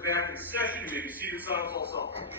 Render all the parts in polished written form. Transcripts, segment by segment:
is back in session. You may be seated, silence all cell phones.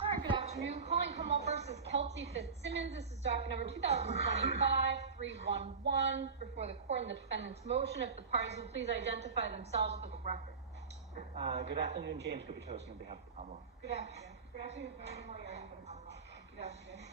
All right, good afternoon. Calling Cromwell versus Kelsey Fitzsimmons. This is docket number 2025-311 before the court in the defendant's motion. If the parties will please identify themselves for the record. Good afternoon, James Kupachowski on behalf of the Commonwealth. Good afternoon. Good afternoon, Brandon Moyer for the Commonwealth. Good afternoon.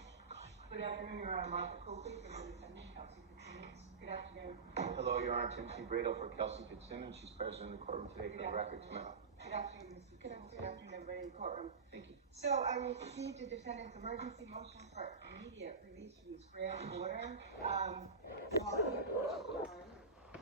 Good afternoon, Your Honor. Martha Copley for the defendant, Kelsey Fitzsimmons. Good afternoon. Hello, Your Honor. Timothy Brado for Kelsey Fitzsimmons. She's present in the courtroom today for the record tonight. Good afternoon, Mr. Fitzsimmons. Good afternoon, everybody in the courtroom. Thank you. So I received the defendant's emergency motion for immediate release from this grand order.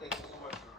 Thank you so much, Your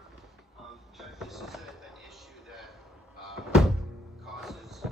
Honor. Judge, this is an issue that causes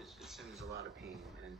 Ms. Fitzsimmons a lot of pain, and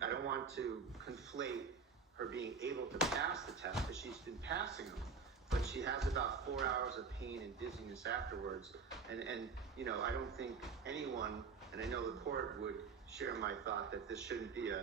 I don't want to conflate her being able to pass the test, because she's been passing them, but she has about 4 hours of pain and dizziness afterwards, and you know, I don't think anyone, and I know the court would share my thought that this shouldn't be a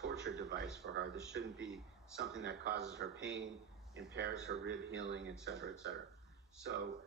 torture device for her. This shouldn't be something that causes her pain, impairs her rib healing, et cetera, et cetera. So,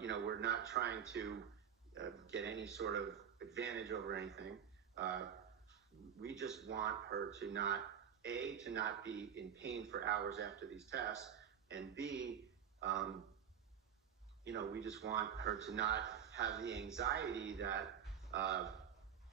you know, we're not trying to get any sort of advantage over anything. We just want her to not, A, to not be in pain for hours after these tests, and B, you know, we just want her to not have the anxiety that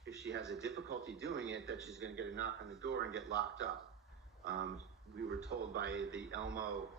if she has a difficulty doing it, that she's going to get a knock on the door and get locked up. We were told by the Elmo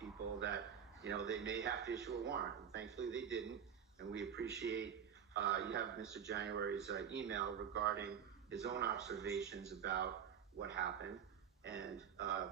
people that, you know, they may have to issue a warrant. And thankfully they didn't, and we appreciate, you have Mr. January's email regarding his own observations about what happened. And,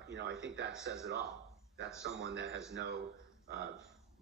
you know, I think that says it all. That's someone that has no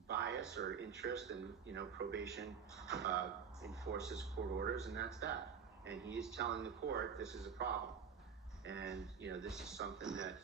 bias or interest in, you know, probation enforces court orders, and that's that. And he is telling the court this is a problem. And, you know, this is something that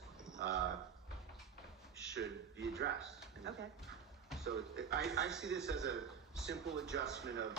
should be addressed. And Okay. so I see this as a simple adjustment of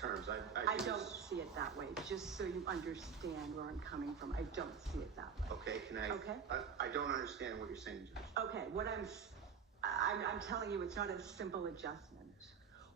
terms. I don't see it that way, just so you understand where I'm coming from. I don't see it that way. Okay, can I? Okay. I don't understand what you're saying, Judge. Okay, what I'm telling you, it's not a simple adjustment.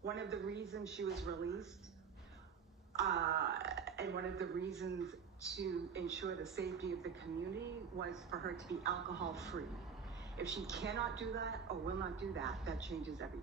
One of the reasons she was released, and one of the reasons to ensure the safety of the community was for her to be alcohol-free. If she cannot do that or will not do that, that changes everything.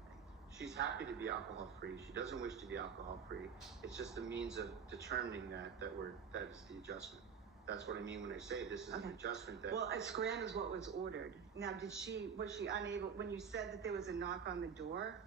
She's happy to be alcohol-free. She doesn't wish to be alcohol-free. It's just a means of determining that is the adjustment. That's what I mean when I say this is an adjustment that... Well, a scram is what was ordered. Now, was she unable, when you said that there was a knock on the door,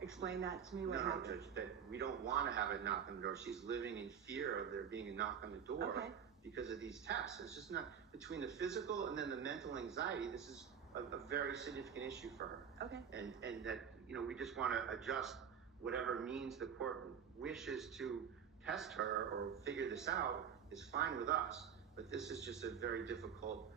explain that to me, what happened? No, Judge, that we don't want to have a knock on the door. She's living in fear of there being a knock on the door because of these tests. It's just not, between the physical and then the mental anxiety, this is a very significant issue for her. Okay. And that, you know, we just want to adjust whatever means the court wishes to test her or figure this out is fine with us. But this is just a very difficult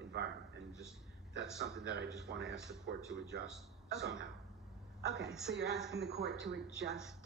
environment, and just that's something that I just want to ask the court to adjust somehow. Okay, so you're asking the court to adjust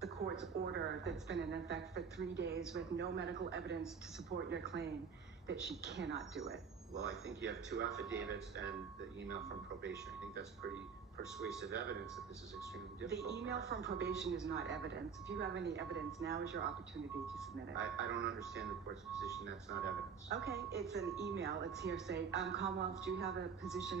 the court's order that's been in effect for 3 days with no medical evidence to support your claim that she cannot do it. Well, I think you have 2 affidavits and the email from probation. I think that's pretty persuasive evidence that this is extremely difficult. The email from probation is not evidence. If you have any evidence, now is your opportunity to submit it. I don't understand the court's position. That's not evidence. Okay, it's an email. It's hearsay. Commonwealth, do you have a position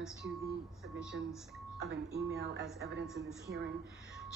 as to the submissions of an email as evidence in this hearing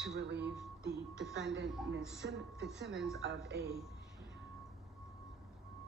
to relieve the defendant, Ms. Fitzsimmons, of a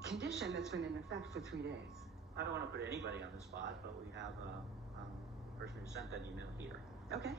condition that's been in effect for 3 days? I don't want to put anybody on the spot, but we have a person who sent that email here. Okay.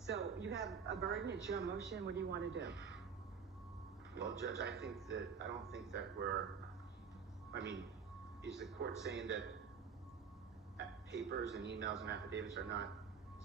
So you have a burden. It's your motion. What do you want to do? Well, Judge, I don't think that I mean, is the court saying that papers and emails and affidavits are not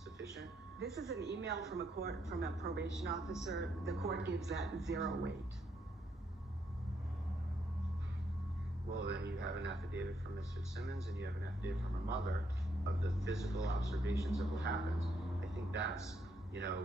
sufficient? This is an email from a probation officer. The court gives that 0 weight. Well, then you have an affidavit from Ms. Fitzsimmons and you have an affidavit from her mother of the physical observations of what happens. I think that's, you know,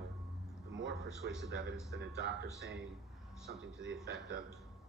the more persuasive evidence than a doctor saying something to the effect of,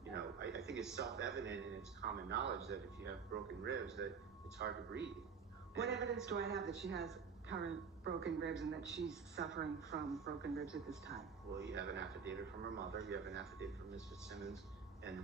you know, I think it's self-evident and it's common knowledge that if you have broken ribs that it's hard to breathe. What evidence do I have that she has current broken ribs and that she's suffering from broken ribs at this time? Well, you have an affidavit from her mother, you have an affidavit from Ms. Fitzsimmons, and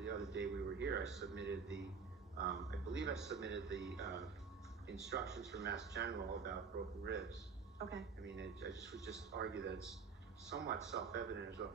the other day we were here, I submitted I believe I submitted the instructions from Mass General about broken ribs. Okay. I mean, I would just argue that it's somewhat self-evident as well.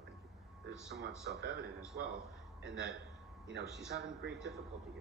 It's somewhat self-evident as well, and that, you know, she's having great difficulty.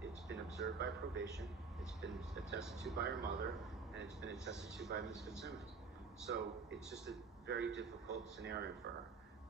It's been observed by probation, it's been attested to by her mother, and it's been attested to by Ms. Fitzsimmons. So it's just a very difficult scenario for her.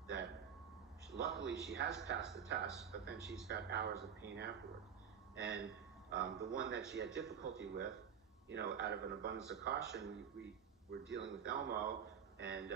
That luckily she has passed the test, but then she's got hours of pain afterwards. And the one that she had difficulty with, you know, out of an abundance of caution, we were dealing with Elmo, and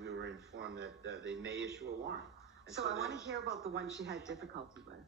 we were informed that they may issue a warrant. And So I want to hear about the one she had difficulty with.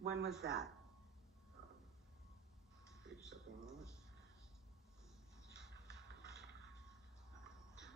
When was that?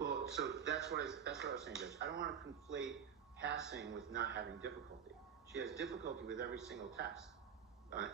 Well, so that's what I was saying, Judge. I don't want to conflate passing with not having difficulty. She has difficulty with every single test,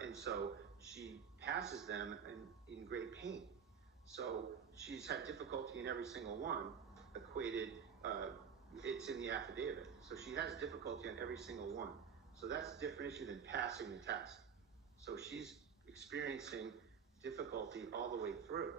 and so she passes them in great pain. So she's had difficulty in every single one. Equated, it's in the affidavit. So she has difficulty on every single one. So that's a different issue than passing the test. So she's experiencing difficulty all the way through.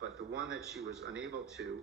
But the one that she was unable to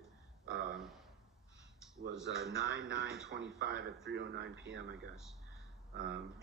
was 9/9/25 at 3:09 p.m. I guess.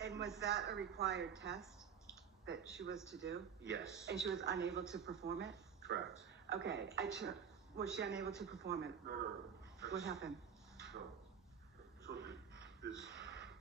And was that a required test that she was to do? Yes. And she was unable to perform it? Correct. Okay, was she unable to perform it? No. What happened? No. So this,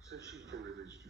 since she's been released,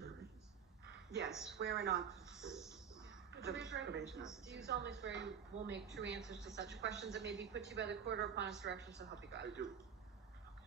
Yes, where and on the Commissioner, probation officer. do you solemnly swear you will make true answers to such questions that may be put to you by the court or upon its direction, so help you God? I do.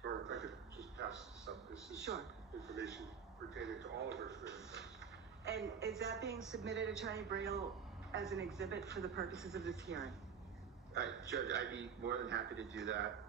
Or if I could just pass this up, this is Sure. information pertaining to all of her experiences. And is that being submitted, Attorney Bradle, as an exhibit for the purposes of this hearing? Judge, I'd be more than happy to do that.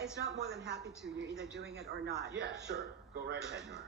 It's not more than happy to. You're either doing it or not. Yeah, sure. Go right ahead, Nora.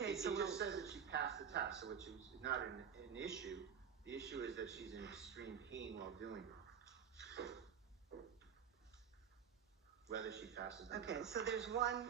Okay, It so just says that she passed the test, so which is not an issue. The issue is that she's in extreme pain while doing it. Whether she passes it. Okay, so there's one,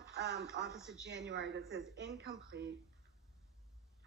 Officer January, that says incomplete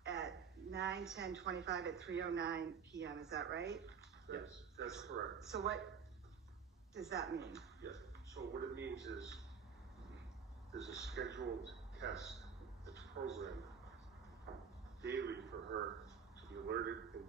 at 9/10/25 at 3:09 p.m. Is that right? Yes, that's correct. So what does that mean? Yes. So what it means is there's a scheduled test that's programmed daily for her to be alerted and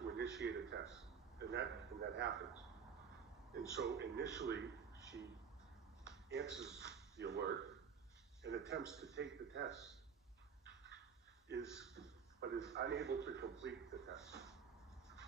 to initiate a test, and that happens. And so initially she answers the alert and attempts to take the test, but is unable to complete the test.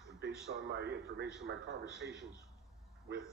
And based on my information, my conversations with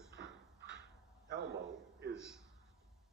Elmo, is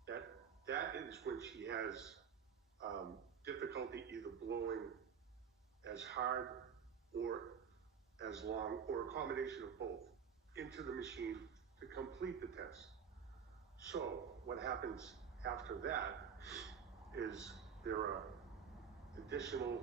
that is when she has difficulty either blowing as hard or as long, or a combination of both, into the machine to complete the test. So what happens after that is there are additional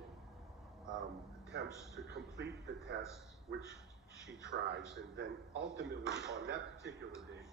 attempts to complete the test, which she tries, and then ultimately on that particular day,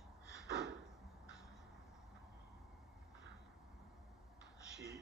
she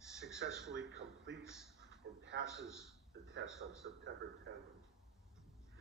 successfully completes and passes the test on September 10th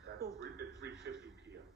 at 3:50 p.m.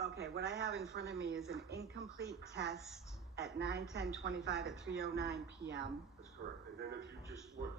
Okay, what I have in front of me is an incomplete test at 9/10/25 at 3:09 p.m. That's correct. And then if you just look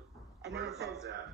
And then right it above says that,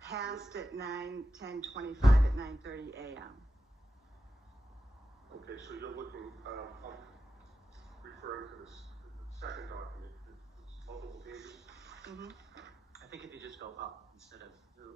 passed at 9/10/25 at 9:30 a.m. okay, so you're looking, I'm referring to the second document, it's multiple pages. Mm-hmm. I think if you just go up instead of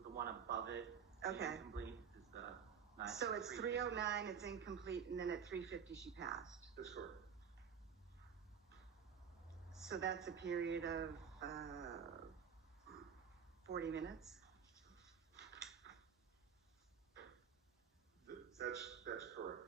the one above it, Okay. incomplete is the nine. So it's 3:09, it's incomplete, and then at 3:50 she passed. That's correct. So that's a period of 40 minutes. That's correct.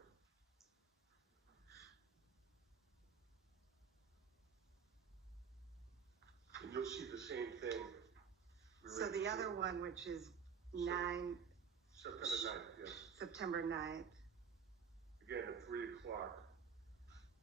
And you'll see the same thing. So the other one, which is September 9th, yes. September 9th. Again, at 3 o'clock.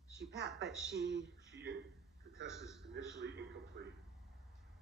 She passed, but The test is initially incomplete.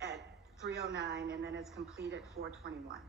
at 3:09 and then it's complete at 4:21.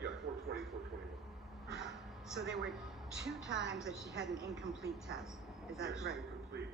Yeah, 4:20, 4:21. So there were 2 times that she had an incomplete test. Is that Yes, correct? incomplete.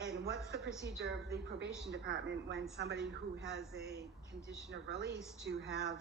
And what's the procedure of the probation department when somebody who has a condition of release to have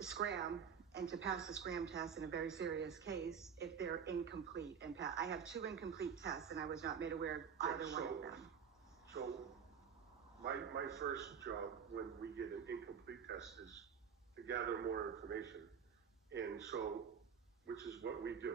scram and to pass the scram test in a very serious case if they're incomplete and I have 2 incomplete tests and I was not made aware of either one of them. So my first job when we get an incomplete test is to gather more information. And so, which is what we do.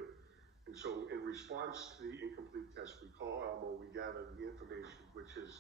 And so in response to the incomplete test, we call Elmo, we gather the information, which is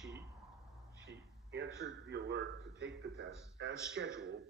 she answered the alert to take the test as scheduled.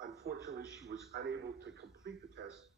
Unfortunately, she was unable to complete the test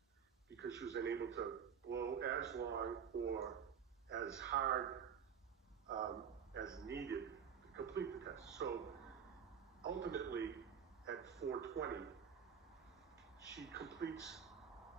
because she was unable to blow as long or as hard as needed to complete the test. So ultimately, at 4:20, she completes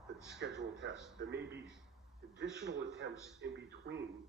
the scheduled test. There may be additional attempts in between,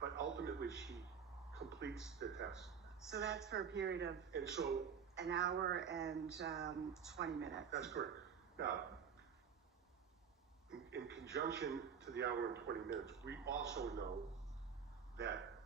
but ultimately she completes the test. So that's for a period of And so an hour and 20 minutes. that's correct. Now, in conjunction to the hour and 20 minutes, we also know that,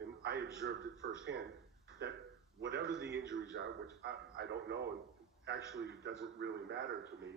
and I observed it firsthand, that whatever the injuries are, which I don't know, and actually doesn't really matter to me,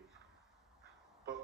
but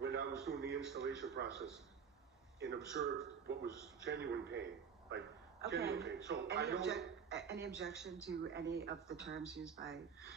when I was doing the installation process and observed what was genuine pain, like genuine pain. So Any objection to any of the terms used by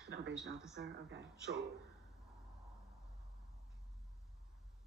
the probation officer? Okay. So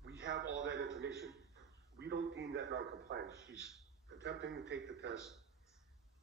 we have all that information. We don't deem that non-compliant. She's attempting to take the test,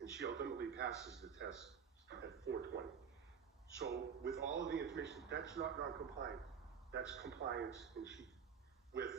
and she ultimately passes the test at 4:20. So with all of the information, that's not non-compliant. That's compliance, and she, with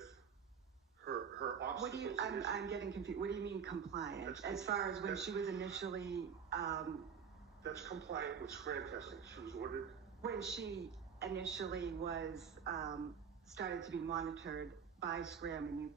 her obstacles. I'm getting confused. What do you mean compliant? As far as when she was initially, that's compliant with scram testing. She was ordered. when she initially was, started to be monitored by scram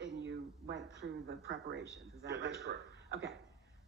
and you went through the preparations, is that right? Yeah, that's correct. Okay.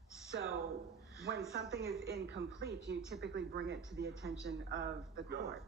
So when something is incomplete, do you typically bring it to the attention of the court?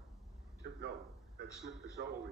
No, that's not what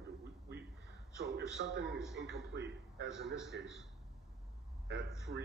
we do. So if something is incomplete, as in this case, at 3,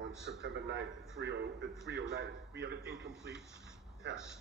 on September 9th, at 3:09, we have an incomplete test,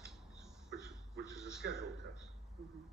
which is a scheduled test. Mm-hmm.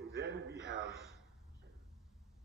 And then we have,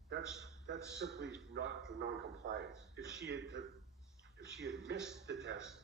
that's simply not the non-compliance. If she had missed the test,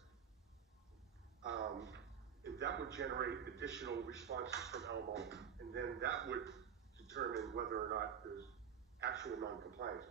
that would generate additional responses from Elmo, and then that would determine whether or not there's actual non-compliance.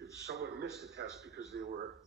If someone missed the test because they were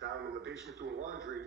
down in the basement doing laundry,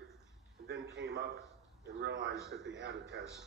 and then came up and realized that they had a test,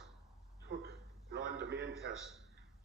took an on-demand test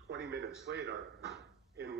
20 minutes later, and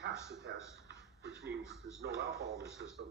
passed the test, which means there's no alcohol in the system,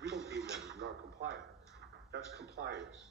we don't deem that as non-compliant. That's compliance.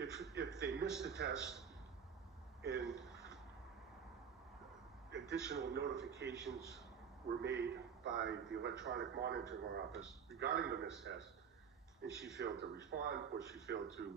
If they missed the test and additional notifications were made by the electronic monitoring office regarding the missed test, and she failed to respond, or she failed to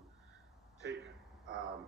take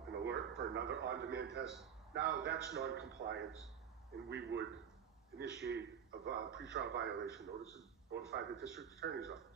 an alert for another on-demand test, now that's non-compliance, and we would initiate a pretrial violation notice and notify the district attorney's office.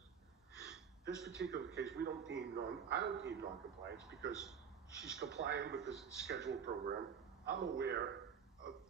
This particular case, I don't deem non-compliance because she's complying with this scheduled program. I'm aware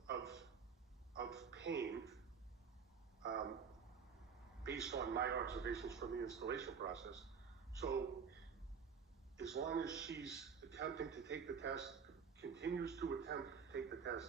of pain based on my observations from the installation process. So as long as she's attempting to take the test, continues to attempt to take the test,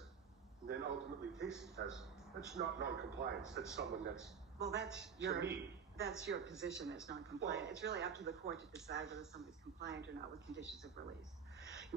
and then ultimately takes the test, that's not non-compliance. That's someone that's, Well, that's to me, that's your position, it's non-compliant. Well- It's really up to the court to decide whether somebody's compliant or not with conditions of release.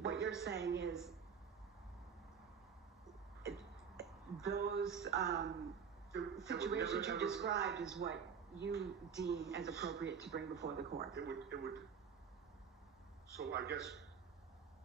What you're saying is, those, situations you described is what you deem as appropriate to bring before the court. It would, so I guess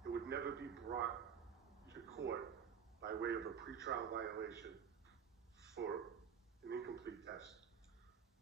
it would never be brought to court by way of a pretrial violation for an incomplete test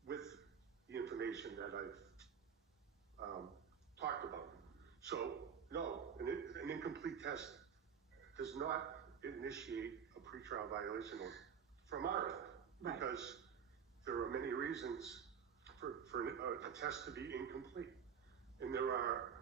with the information that I've talked about. So, no, an incomplete test does not initiate a pretrial violation from our end. Right. Because there are many reasons for a test to be incomplete. And there are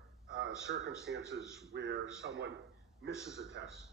circumstances where someone misses a test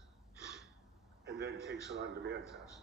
and then takes an on-demand test.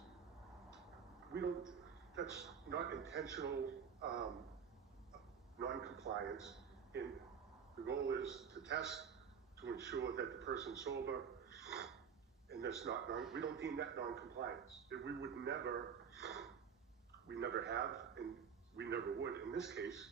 That's not intentional non-compliance. And the goal is to test to ensure that the person's sober, and that's not, we don't deem that non-compliance. We never have, and we never would, in this case,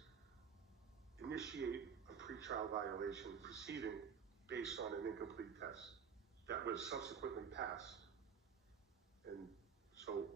initiate a pretrial violation proceeding based on an incomplete test that was subsequently passed. And so,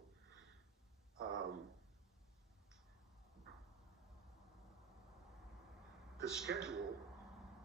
the schedule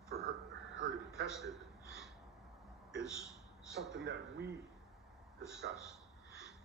for her to be tested is something that we discussed.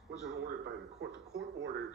It wasn't ordered by the court. The court ordered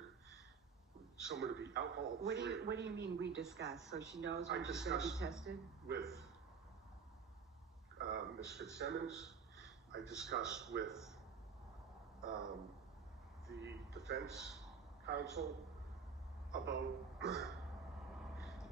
someone to be alcohol free. What do you mean we discussed? So she knows when I she's going to be discussed tested? with Ms. Fitzsimmons. I discussed with the defense counsel about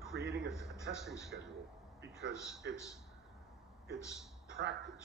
creating a testing schedule, because it's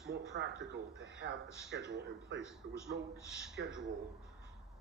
more practical to have a schedule in place. There was no schedule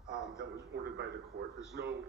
that was ordered by the court. There's no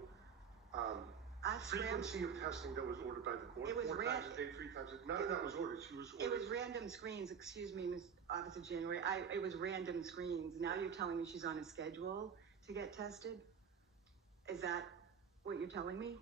frequency of testing that was ordered by the court. It was 4 times a day, 3 times a day. None of that was ordered. She was ordered. It was random screens, excuse me, Ms. Officer January. It was random screens. Now you're telling me she's on a schedule to get tested? Is that what you're telling me?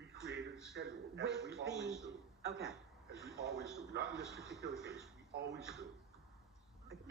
We created a schedule, as With we the- always do. Okay. As we always do. Not in this particular case. We always do.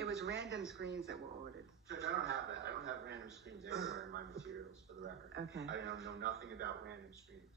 It was random screens that were ordered. Judge, I don't have that. I don't have random screens anywhere in my materials, for the record. Okay. I don't know nothing about random screens.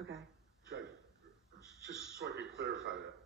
Okay. Judge, just so I can clarify that.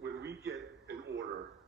When we get an order,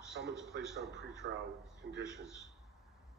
someone's placed on pretrial conditions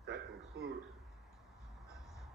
that include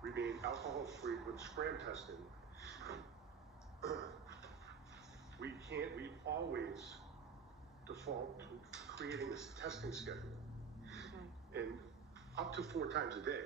remain alcohol-free with scram testing, we always default to creating this testing schedule. Okay. And up to 4 times a day.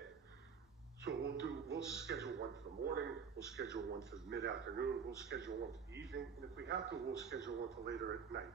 So we'll schedule one for the morning, we'll schedule one for the mid-afternoon, we'll schedule one for the evening, and if we have to, we'll schedule one for later at night.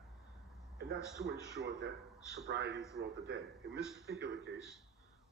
And that's to ensure that sobriety throughout the day. In this particular case,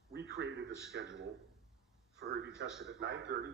we created a schedule for her to be tested at 9:30,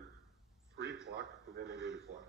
3 o'clock, and then at 8 o'clock.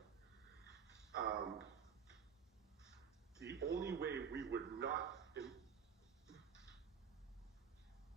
The only way we would not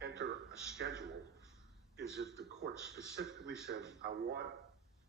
enter a schedule is if the court specifically said, I want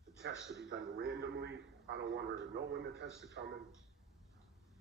the test to be done randomly. I don't want her to know when the test is coming.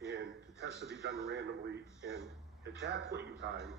And the test to be done randomly. And at that point in time,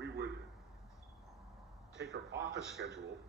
we would take her off a schedule,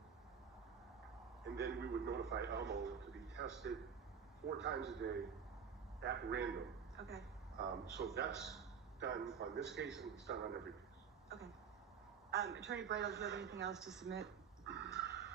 and then we would notify Elmo to be tested 4 times a day at random. Okay. So that's done on this case, and it's done on every case. Okay. Attorney Bridle, do you have anything else to submit?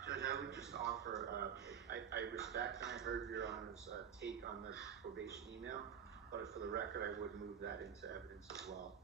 Judge, I would just offer, I respect and I heard Your Honor's take on the probation email, but for the record, I would move that into evidence as well.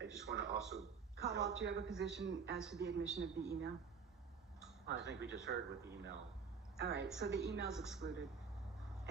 I just want to also. Caldwell, do you have a position as to the admission of the email? I think we just heard with the email. All right, so the email's excluded.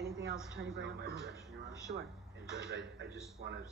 Anything else, Attorney No, Bridle? my objection, Your Honor. Sure. And Judge, I just want to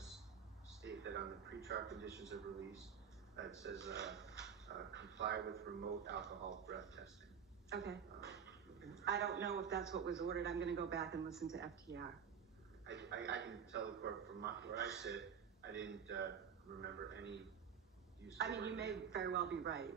state that on the pretrial conditions of release, it says comply with remote alcohol breath testing. Okay. I don't know if that's what was ordered. I'm going to go back and listen to FTR. I can tell the court from where I sit, I didn't remember any use of. I mean, you may very well be right.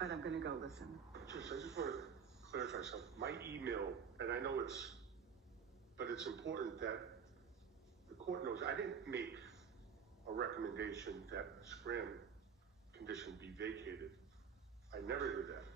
but I'm gonna go listen. I just want to clarify something. My email, and I know but it's important that the court knows, I didn't make a recommendation that Scram condition be vacated. I never did that.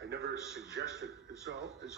I never suggested, is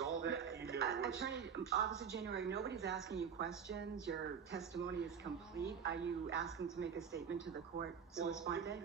all that email was? Attorney, Officer January, nobody's asking you questions. Your testimony is complete. Are you asking to make a statement to the court? Well, Sponte?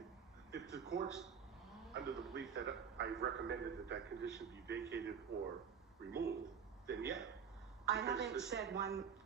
if the court's under the belief that I recommended that condition be vacated or removed, then yeah. I haven't said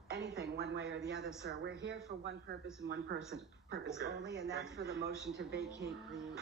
anything one way or the other, sir. We're here for one purpose and one purpose Okay. only, and that's for the motion to vacate the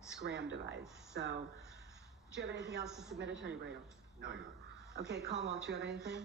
Scram device. So, do you have anything else to submit, Attorney Bradle? No, Your Honor. Okay, Commonwealth, do you have anything?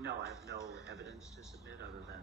No, I have no evidence to submit other than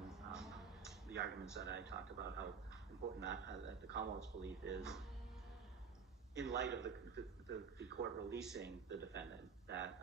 the arguments that I talked about, how important that the Commonwealth's belief is, in light of the court releasing the defendant, that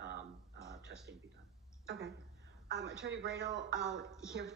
testing be done. Okay. Attorney Bradle,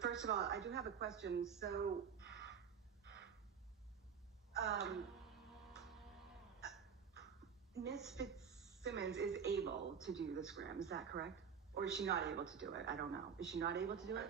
first of all, I do have a question. So, Ms. Fitzsimmons is able to do the Scram, is that correct? Or is she not able to do it? I don't know. Is she not able to do it?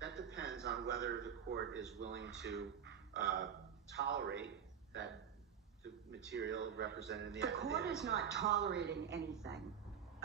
That depends on whether the court is willing to tolerate that the material represented in the affidavit. The court is not tolerating anything,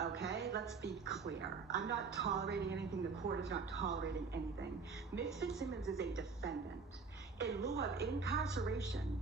okay? Let's be clear. I'm not tolerating anything. The court is not tolerating anything. Ms. Fitzsimmons is a defendant. In lieu of incarceration,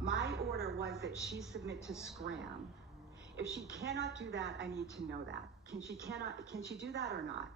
my order was that she submit to Scram. If she cannot do that, I need to know that. Can she do that or not?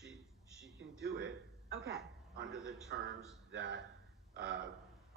She can do it. Okay. Under the terms that are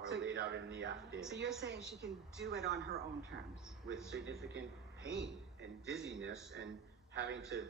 laid out in the affidavit. So you're saying she can do it on her own terms? With significant pain and dizziness and having to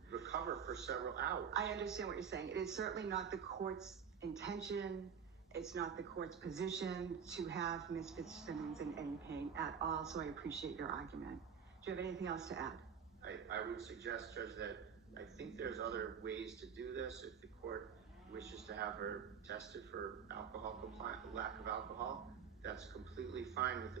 recover for several hours. I understand what you're saying. It is certainly not the court's intention. It's not the court's position to have Ms. Fitzsimmons in any pain at all, so I appreciate your argument. Do you have anything else to add? I would suggest, Judge, that I think there's other ways to do this. If the court wishes to have her tested for alcohol compliance, lack of alcohol, that's completely fine with the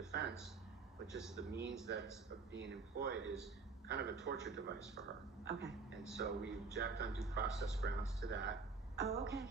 defense, but just the means that's being employed is kind of a torture device for her. Okay. And so we object on due process grounds to that. Oh, okay.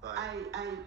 But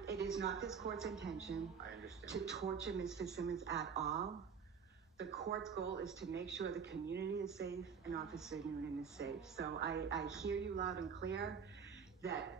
it is not this court's intention I understand to torture Ms. Fitzsimmons at all. The court's goal is to make sure the community is safe and Officer Noonan is safe. So I hear you loud and clear that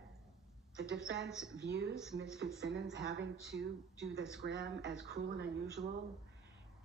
the defense views Ms. Fitzsimmons having to do the Scram as cruel and unusual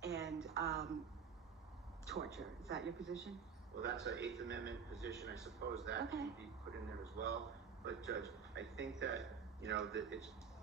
and torture. Is that your position? Well, that's an Eighth Amendment position. I suppose that Okay. should be put in there as well. But Judge, I think that,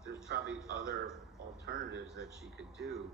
there's probably other alternatives that she could do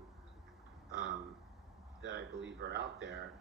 that I believe are out there.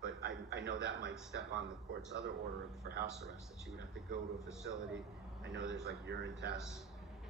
But I know that might step on the court's other order for house arrest, that she would have to go to a facility. I know there's like urine tests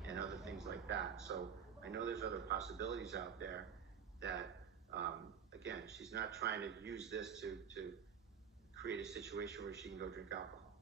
and other things like that. So I know there's other possibilities out there that, again, she's not trying to use this to create a situation where she can go drink alcohol.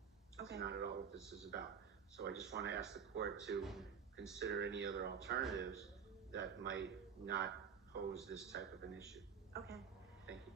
Okay. It's not at all what this is about. So I just want to ask the court to consider any other alternatives that might not pose this type of an issue. Okay. Thank you.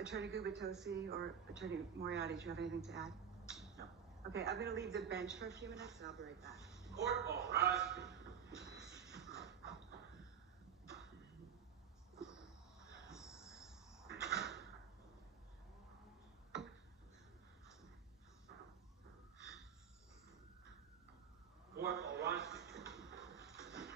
Attorney Gubitosi or Attorney Moriarty, do you have anything to add? No. Okay, I'm going to leave the bench for a few minutes and I'll be right back. Court, all rise. Court, all rise.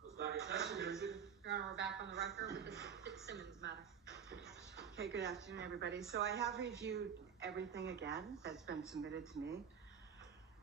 Goes back in session, Your Honor, we're back on the record with the Fitzsimmons matter. Okay, good afternoon, everybody. So I have reviewed everything again that's been submitted to me.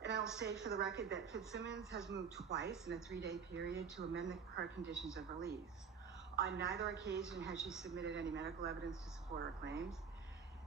And I will state for the record that Fitzsimmons has moved twice in a 3-day period to amend her conditions of release. On neither occasion has she submitted any medical evidence to support her claims.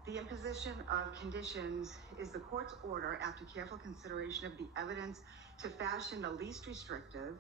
The imposition of conditions is the court's order after careful consideration of the evidence to fashion the least restrictive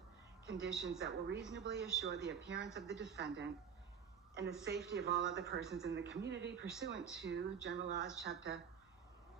conditions that will reasonably assure the appearance of the defendant and the safety of all other persons in the community pursuant to General Laws Chapter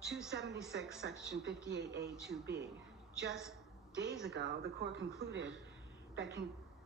276, Section 58A 2B. Just days ago, the court concluded that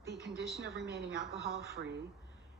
the condition of remaining alcohol-free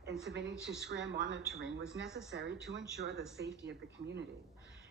and submitting to SCRAM monitoring was necessary to ensure the safety of the community.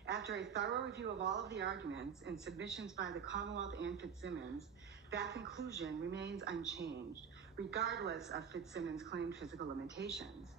After a thorough review of all of the arguments and submissions by the Commonwealth and Fitzsimmons, that conclusion remains unchanged, regardless of Fitzsimmons' claimed physical limitations.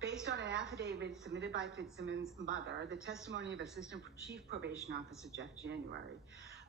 Based on an affidavit submitted by Fitzsimmons' mother, the testimony of Assistant Chief Probation Officer Jeff January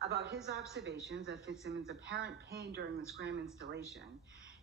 about his observations of Fitzsimmons' apparent pain during the SCRAM installation,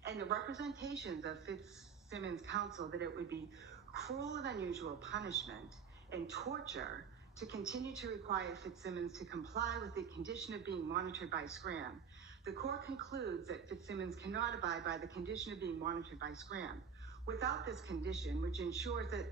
and the representations of Fitzsimmons' counsel that it would be cruel and unusual punishment and torture to continue to require Fitzsimmons to comply with the condition of being monitored by SCRAM, the court concludes that Fitzsimmons cannot abide by the condition of being monitored by SCRAM. Without this condition, which ensures that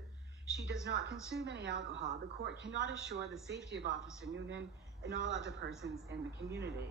she does not consume any alcohol, the court cannot assure the safety of Officer Noonan and all other persons in the community.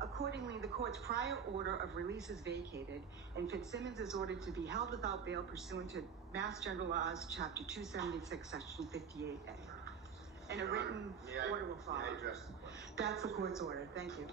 Accordingly, the court's prior order of release is vacated, and Fitzsimmons is ordered to be held without bail pursuant to Mass General Laws, Chapter 276, Section 58A. And a written order will follow. May I address the question? That's the court's order. Thank you.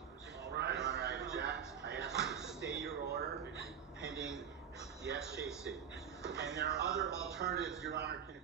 All right. All right, Jack, I ask you to stay your order pending the SJC. And there are other alternatives Your Honor can